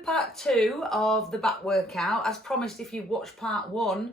with part 2 of the back workout. As promised, if you've watched part 1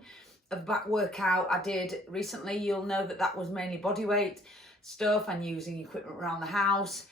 of the back workout I did recently, you'll know that that was mainly body weight stuff and using equipment around the house.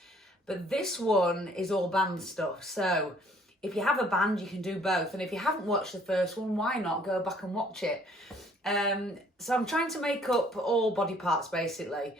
But this one is all band stuff. So if you have a band, you can do both. And if you haven't watched the first one, why not go back and watch it? So I'm trying to make up all body parts basically.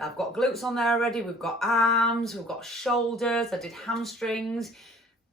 I've got glutes on there already, we've got arms, we've got shoulders, I did hamstrings.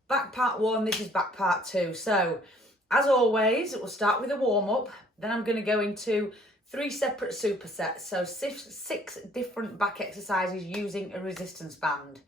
Back part 1, this is back part 2. So as always, we'll start with a warm-up, then I'm going to go into 3 separate supersets, so 6 different back exercises using a resistance band.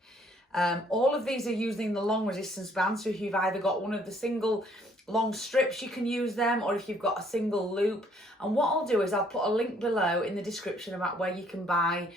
All of these are using the long resistance band, so if you've either got one of the single long strips you can use them, or if you've got a single loop. And what I'll do is I'll put a link below in the description about where you can buy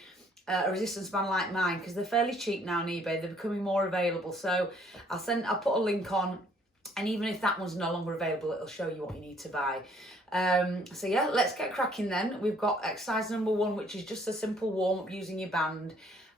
a resistance band like mine, because they're fairly cheap now on eBay. They're becoming more available, so I'll put a link on, and even if that one's no longer available, it'll show you what you need to buy. So yeah, let's get cracking then. We've got exercise number 1, which is just a simple warm-up using your band,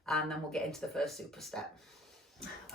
and then we'll get into the first super step.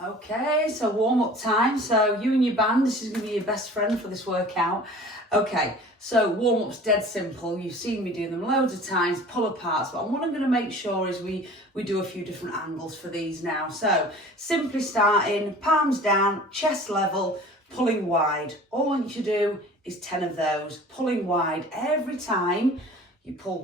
Okay, so warm-up time. So you and your band, this is going to be your best friend for this workout. Okay, so warm-up's dead simple. You've seen me do them loads of times, pull aparts, but what I'm going to make sure is we do a few different angles for these now. So simply starting, palms down, chest level, pulling wide. All I want you to do is 10 of those, pulling wide. Every time you pull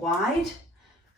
wide,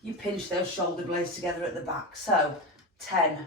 you pinch those shoulder blades together at the back. So 10.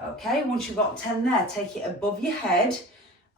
Okay, once you've got 10 there, take it above your head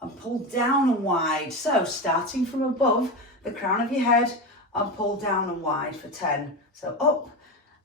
and pull down and wide. So starting from above the crown of your head and pull down and wide for 10. So up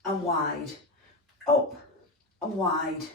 and wide, up and wide.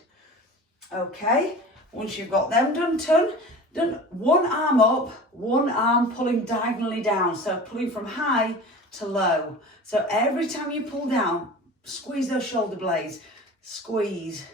Okay, once you've got them done, one arm up, one arm pulling diagonally down. So pulling from high to low. So every time you pull down, squeeze those shoulder blades, squeeze,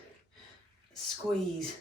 squeeze.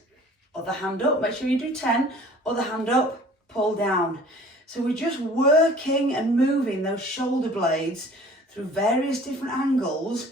Other hand up, make sure you do 10, other hand up, pull down. So we're just working and moving those shoulder blades through various different angles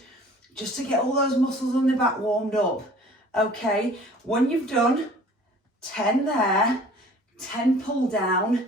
just to get all those muscles on the back warmed up. Okay, when you've done 10 there, 10 pull down,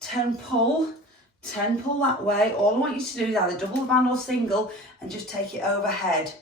10 pull, 10 pull that way. All I want you to do is either double the band or single and just take it overhead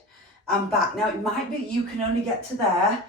and back. Now it might be you can only get to there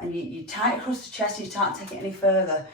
and you tie it across the chest and you can't take it any further.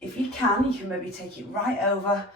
If you can maybe take it right over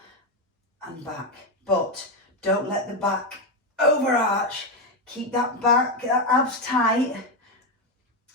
and back, but don't let the back overarch. Keep that back, that abs tight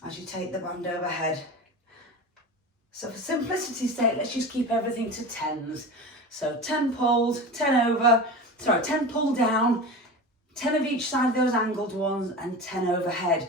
as you take the band overhead. So for simplicity's sake, let's just keep everything to 10s. So 10 pulls, 10 pull down, 10 of each side of those angled ones, and 10 overhead.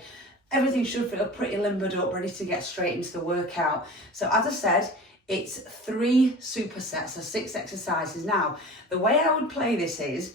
Everything should feel pretty limbered up, ready to get straight into the workout. So as I said, it's 3 supersets, so 6 exercises. Now, the way I would play this is,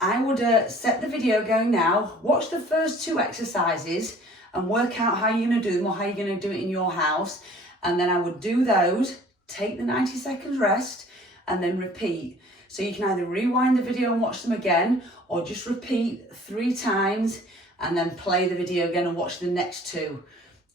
I would set the video going now, watch the first 2 exercises and work out how you're going to do them or how you're going to do it in your house. And then I would do those, take the 90 seconds rest, and then repeat. So you can either rewind the video and watch them again, or just repeat 3 times and then play the video again and watch the next 2.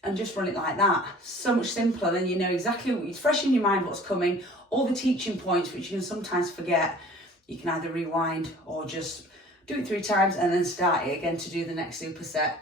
And just run it like that. So much simpler, then you know exactly, it's fresh in your mind what's coming, all the teaching points which you can sometimes forget. You can either rewind or just do it 3 times and then start it again to do the next superset.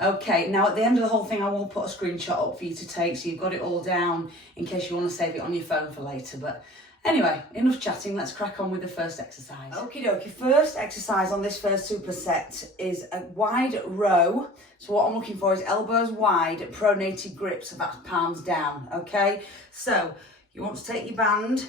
Okay, now at the end of the whole thing, I will put a screenshot up for you to take so you've got it all down in case you want to save it on your phone for later. But anyway, enough chatting, let's crack on with the first exercise. Okie dokie, first exercise on this first superset is a wide row. So what I'm looking for is elbows wide, pronated grip, so that's palms down, okay? So you want to take your band,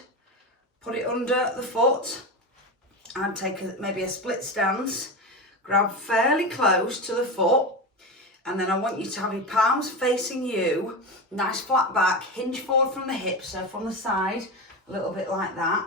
put it under the foot, and take maybe a split stance, grab fairly close to the foot, and then I want you to have your palms facing you, nice flat back, hinge forward from the hips, so from the side, a little bit like that.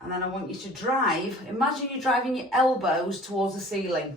And then I want you to drive, imagine you're driving your elbows towards the ceiling,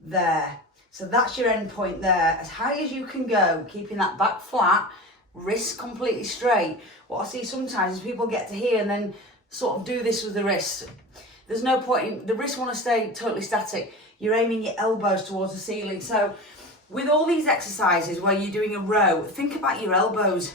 there. So that's your end point there, as high as you can go, keeping that back flat, wrists completely straight. What I see sometimes is people get to here and then sort of do this with the wrist. There's no point in, the wrists want to stay totally static. You're aiming your elbows towards the ceiling. So with all these exercises where you're doing a row, think about your elbows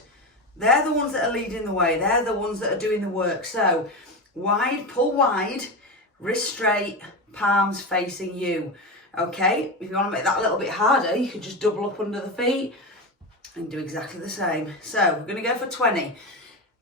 They're the ones that are leading the way. They're the ones that are doing the work. So wide, pull wide, wrist straight, palms facing you. Okay, if you want to make that a little bit harder, you could just double up under the feet and do exactly the same. So we're going to go for 20.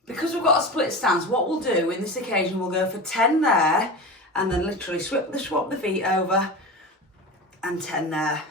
Because we've got a split stance, what we'll do in this occasion, we'll go for 10 there, and then literally swap the feet over, and 10 there.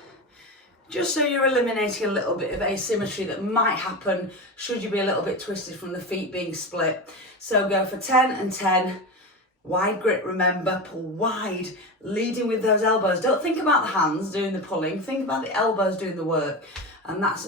Just so you're eliminating a little bit of asymmetry that might happen should you be a little bit twisted from the feet being split. So go for 10 and 10. Wide grip, remember, pull wide, leading with those elbows. Don't think about the hands doing the pulling, think about the elbows doing the work. And that's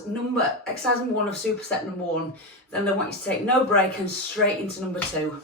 exercise number 1 of superset number 1. Then I want you to take no break and straight into number 2.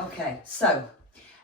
Okay, so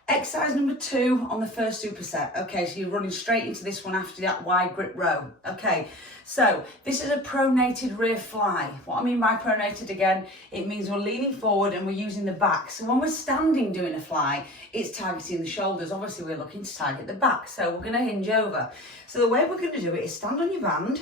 exercise number 2 on the first superset. Okay, so you're running straight into this one after that wide grip row. Okay, so this is a pronated rear fly. What I mean by pronated again, it means we're leaning forward and we're using the back. So when we're standing doing a fly, it's targeting the shoulders. Obviously we're looking to target the back, so we're gonna hinge over. So the way we're gonna do it is stand on your band.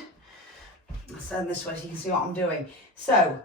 I'll stand this way so you can see what I'm doing. So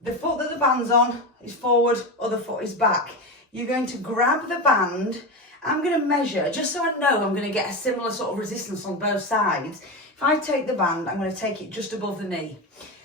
the foot that the band's on is forward, other foot is back. You're going to grab the band. I'm going to measure, just so I know I'm going to get a similar sort of resistance on both sides. If I take the band, I'm going to take it just above the knee.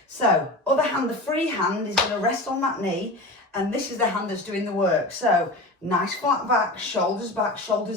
So, other hand, the free hand is going to rest on that knee, and this is the hand that's doing the work. So, nice flat back, shoulders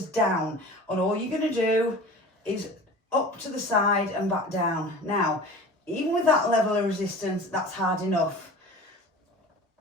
down. And all you're going to do is up to the side and back down. Now, even with that level of resistance, that's hard enough.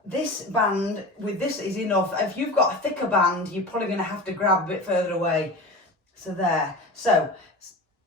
This band with this is enough. If you've got a thicker band, you're probably going to have to grab a bit further away. So there. So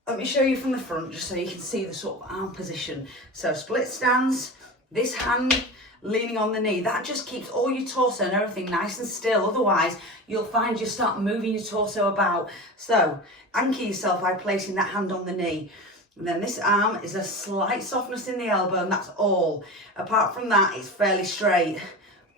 let me show you from the front just so you can see the sort of arm position. So split stance, this hand leaning on the knee. That just keeps all your torso and everything nice and still. Otherwise, you'll find you start moving your torso about. So anchor yourself by placing that hand on the knee. And then this arm is a slight softness in the elbow, and that's all. Apart from that, it's fairly straight.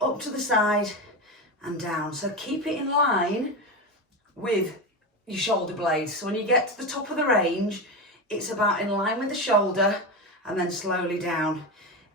Up to the side and down. So keep it in line with your shoulder blades. So when you get to the top of the range, it's about in line with the shoulder and then slowly down.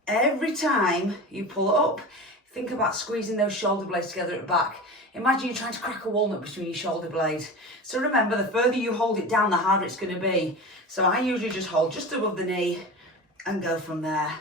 Every time you pull up, think about squeezing those shoulder blades together at the back. Imagine you're trying to crack a walnut between your shoulder blades. So remember, the further you hold it down, the harder it's going to be. So I usually just hold just above the knee and go from there.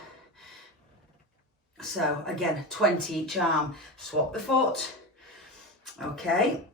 So again, 20 each arm. Swap the foot. Okay.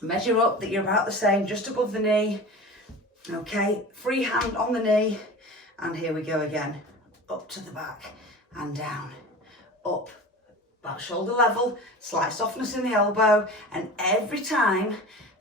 Measure up that you're about the same, just above the knee. Okay. Free hand on the knee. And here we go again. Up to the back and down. Up. About shoulder level, slight softness in the elbow, and every time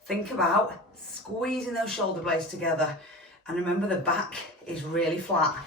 think about squeezing those shoulder blades together. And remember, the back is really flat.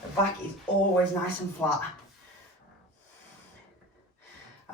The back is always nice and flat.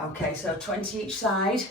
Okay, so 20 each side.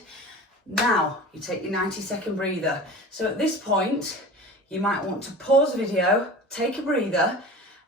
Now you take your 90-second breather. So at this point, you might want to pause the video, take a breather,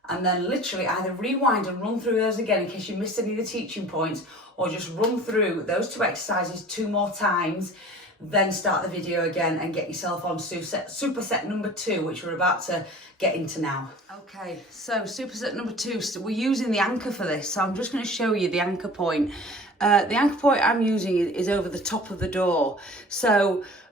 and then literally either rewind and run through those again in case you missed any of the teaching points, or just run through those 2 exercises 2 more times, then start the video again and get yourself on superset number 2, which we're about to get into now. Okay, so superset number 2, so we're using the anchor for this, so I'm just going to show you the anchor point. The anchor point I'm using is over the top of the door. So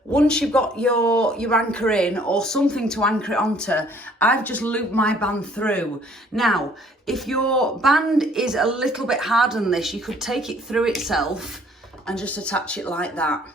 once you've got your anchor in or something to anchor it onto, I've just looped my band through. Now, if your band is a little bit harder than this, you could take it through itself and just attach it like that.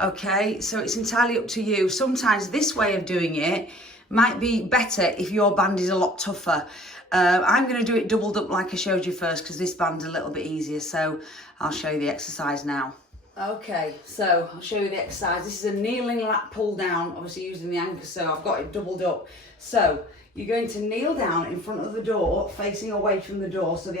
Okay, so it's entirely up to you. Sometimes this way of doing it might be better if your band is a lot tougher. I'm going to do it doubled up like I showed you first because this band's a little bit easier, so I'll show you the exercise now. Okay, so I'll show you the exercise. This is a kneeling lat pull down, obviously using the anchor, so I've got it doubled up. So you're going to kneel down in front of the door, facing away from the door, so the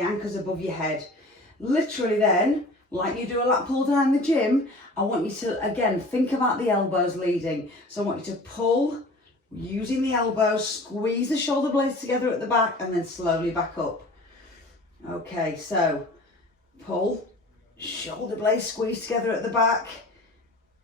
anchor's above your head. Literally then, like you do a lat pull down in the gym, I want you to, again, think about the elbows leading. So I want you to pull, using the elbows, squeeze the shoulder blades together at the back, and then slowly back up. Okay, so pull, shoulder blades squeeze together at the back,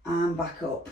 and back up.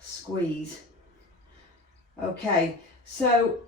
Squeeze. Okay, so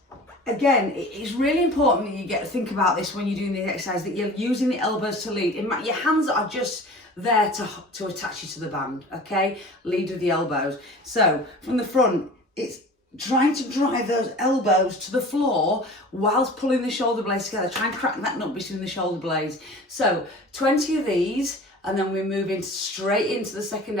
again, it's really important that you get to think about this when you're doing the exercise, that you're using the elbows to lead. Your hands are just there to attach you to the band, okay? Lead with the elbows. So from the front, it's trying to drive those elbows to the floor whilst pulling the shoulder blades together. Try and crack that nut between the shoulder blades. So 20 of these, and then we move straight into the second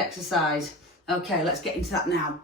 exercise. Okay, let's get into that now.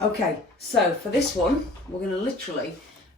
Okay, so for this one, we're going to literally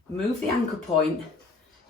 move the anchor point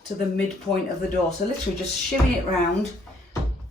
to the midpoint of the door. So literally just shimmy it round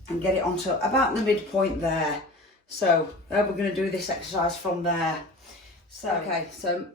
and get it onto about the midpoint there. So we're going to do this exercise from there. So, okay, so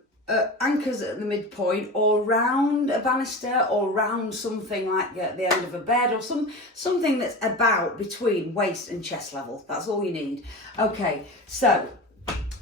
anchors at the midpoint, or round a banister, or round something like at the end of a bed, or something that's about between waist and chest level. That's all you need. Okay, so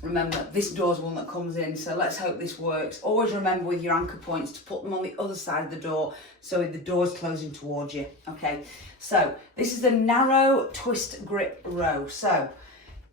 remember, this door's one that comes in, so let's hope this works. Always remember with your anchor points to put them on the other side of the door, so the door's closing towards you. Okay, so this is a narrow twist grip row. So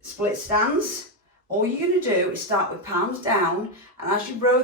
split stance. All you're going to do is start with palms down, and as you row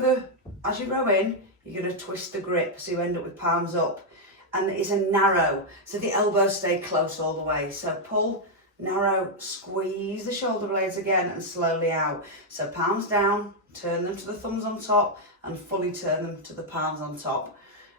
in, you're going to twist the grip, so you end up with palms up. And it's a narrow, so the elbows stay close all the way. So pull, narrow, squeeze the shoulder blades again, and slowly out. So palms down, turn them to the thumbs on top, and fully turn them to the palms on top.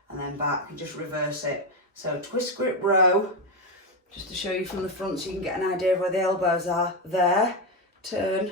And then back, and just reverse it. So twist grip row, just to show you from the front so you can get an idea of where the elbows are. There, turn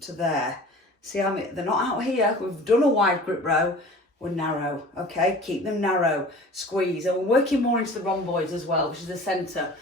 to there. See how they're not out here. We've done a wide grip row, we're narrow. Okay, keep them narrow, squeeze. And we're working more into the rhomboids as well, which is the centre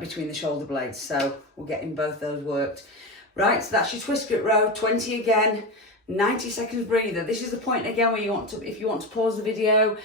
between the shoulder blades. So we're getting both those worked. Right, so that's your twist grip row. 20 again, 90 seconds breather. This is the point again where you want to, if you want to pause the video,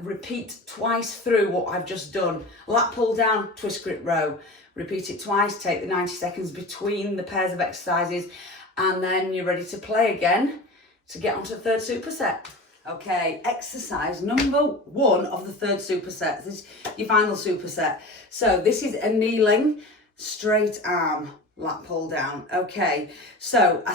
repeat twice through what I've just done. Lat pull down, twist grip row. Repeat it twice, take the 90 seconds between the pairs of exercises, and then you're ready to play again to get onto the third superset. Okay, exercise number 1 of the third superset. This is your final superset. So this is a kneeling straight arm lat pull down. Okay, so I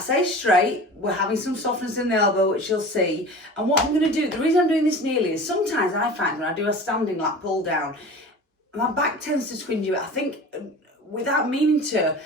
say straight, we're having some softness in the elbow, which you'll see. And what I'm going to do, the reason I'm doing this kneeling is sometimes I find when I do a standing lat pull down, my back tends to twinge you. I think without meaning to,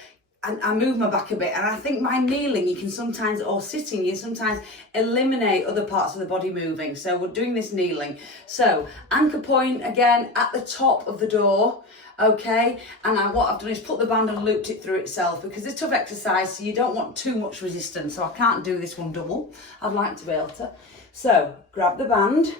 I move my back a bit, and I think by kneeling you can sometimes, or sitting, you sometimes eliminate other parts of the body moving. So we're doing this kneeling. So anchor point again at the top of the door. Okay, and what I've done is put the band and looped it through itself, because it's a tough exercise, so you don't want too much resistance. So I can't do this one double. I'd like to be able to. So grab the band,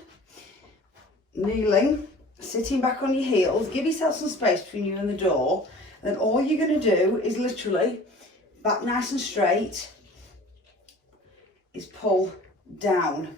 kneeling, sitting back on your heels, give yourself some space between you and the door. Then all you're going to do is literally back nice and straight, is pull down,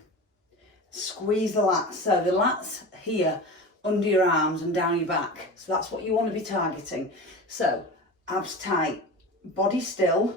squeeze the lats. So the lats here under your arms and down your back. So that's what you want to be targeting. So abs tight, body still,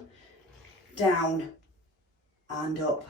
down and up.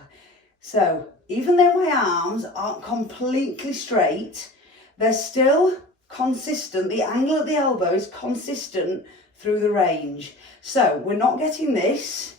So even though my arms aren't completely straight, they're still consistent. The angle at the elbow is consistent through the range. So we're not getting this,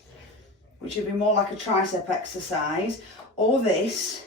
which would be more like a tricep exercise, or this.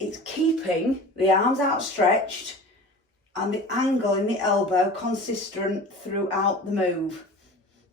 It's keeping the arms outstretched and the angle in the elbow consistent throughout the move.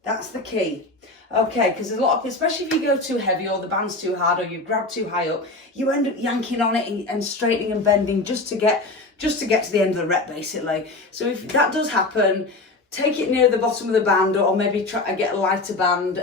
That's the key. Okay, because a lot of, especially if you go too heavy or the band's too hard or you grab too high up, you end up yanking on it and straightening and bending just to get to the end of the rep, basically. So if that does happen, take it near the bottom of the band, or maybe try to get a lighter band,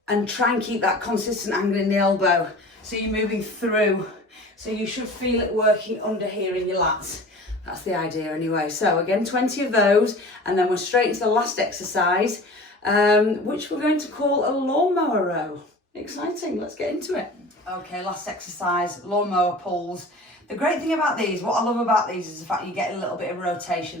and try and keep that consistent angle in the elbow. So you're moving through. So you should feel it working under here in your lats. That's the idea anyway. So again, 20 of those, and then we're straight into the last exercise, which we're going to call a lawnmower row. Exciting, let's get into it. Okay, last exercise, lawnmower pulls. The great thing about these, what I love about these, is the fact you get a little bit of rotation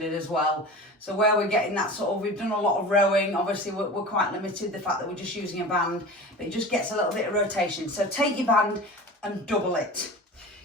in as well. So where we're getting that sort of, we've done a lot of rowing, obviously we're quite limited, the fact that we're just using a band, but it just gets a little bit of rotation. So take your band and double it.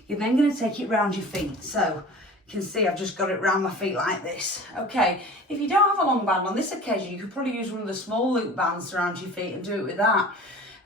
You're then going to take it round your feet. So you can see I've just got it round my feet like this. Okay, if you don't have a long band on this occasion, you could probably use one of the small loop bands around your feet and do it with that.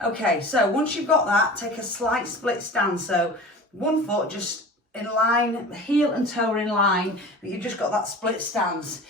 Okay, so once you've got that, take a slight split stance. So one foot just in line, heel and toe are in line, but you've just got that split stance.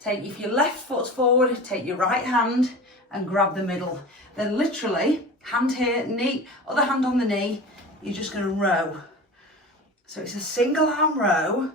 Take, if your left foot's forward, take your right hand and grab the middle. Then literally, hand here, knee, other hand on the knee, you're just gonna row. So it's a single arm row.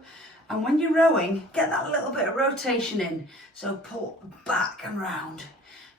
And when you're rowing, get that little bit of rotation in. So pull back and round.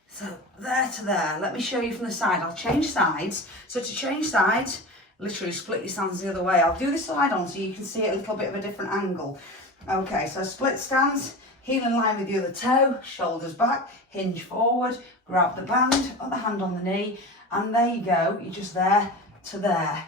So there to there. Let me show you from the side. I'll change sides. So to change sides, literally split your stance the other way. I'll do the slide on so you can see it a little bit of a different angle. Okay, so split stance, heel in line with the other toe, shoulders back, hinge forward, grab the band, other hand on the knee, and there you go. You're just there to there.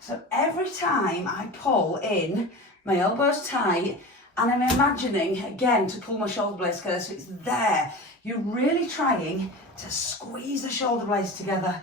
So every time I pull in, my elbows tight, and I'm imagining, again, to pull my shoulder blades together so it's there. You're really trying to squeeze the shoulder blades together.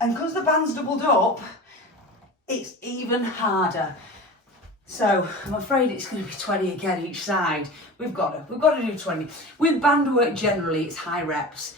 And because the band's doubled up, it's even harder. So I'm afraid it's going to be 20 again each side. We've got to do 20. With band work generally, it's high reps.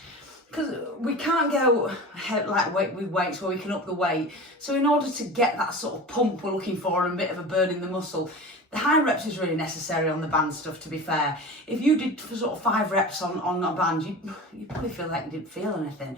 Because we can't go lightweight with weights where we can up the weight. So in order to get that sort of pump we're looking for and a bit of a burn in the muscle, the high reps is really necessary on the band stuff, to be fair. If you did sort of 5 reps on a band, you'd probably feel like you didn't feel anything.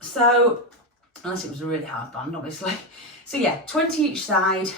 So, unless it was a really hard band, obviously. So yeah, 20 each side,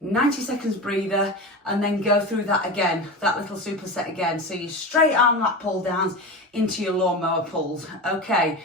90 seconds breather, and then go through that again, that little superset again. So you straight arm lat pull downs into your lawnmower pulls. Okay,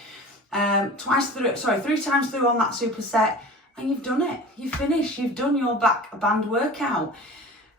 3 times through on that superset, and you've done it. You've finished. You've done your back band workout.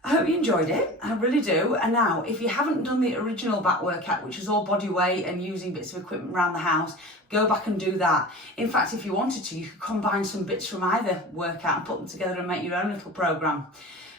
I hope you enjoyed it. I really do. And now, if you haven't done the original back workout, which is all body weight and using bits of equipment around the house, go back and do that. In fact, if you wanted to, you could combine some bits from either workout and put them together and make your own little program.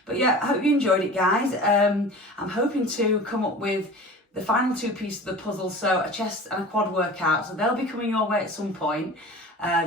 But yeah, I hope you enjoyed it, guys. I'm hoping to come up with the final 2 pieces of the puzzle, so a chest and a quad workout. So they'll be coming your way at some point.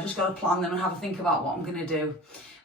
Just got to plan them and have a think about what I'm going to do.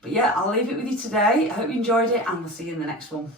But yeah, I'll leave it with you today. I hope you enjoyed it, and we'll see you in the next one.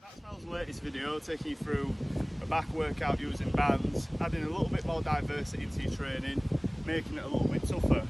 That's Mel's latest video, taking you through a back workout using bands, adding a little bit more diversity into your training, making it a little bit tougher.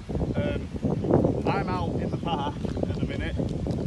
I'm out in the park at the minute,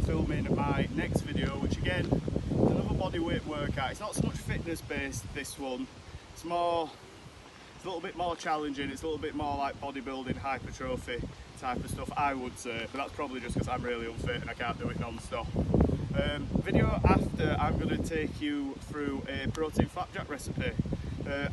filming my next video, which again, is another bodyweight workout. It's not so much fitness based, this one. It's a little bit more challenging, it's a little bit more like bodybuilding, hypertrophy type of stuff, I would say, but that's probably just because I'm really unfit and I can't do it non-stop. Video after, I'm going to take you through a protein flapjack recipe.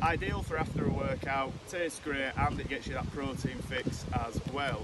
Ideal for after a workout, tastes great, and it gets you that protein fix as well.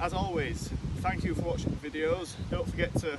As always, thank you for watching the videos. Don't forget to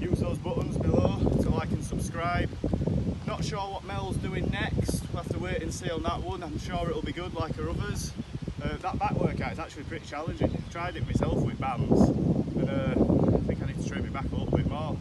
use those buttons below to like and subscribe. Not sure what Mel's doing next, we'll have to wait and see on that one. I'm sure it'll be good like her others. That back workout is actually pretty challenging. I've tried it myself with bands, and I think I need to train my back a little bit more.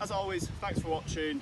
As always, thanks for watching.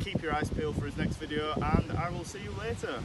Keep your eyes peeled for his next video, and I will see you later.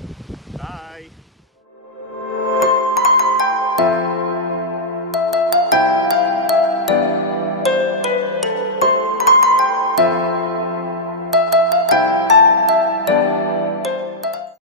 Bye.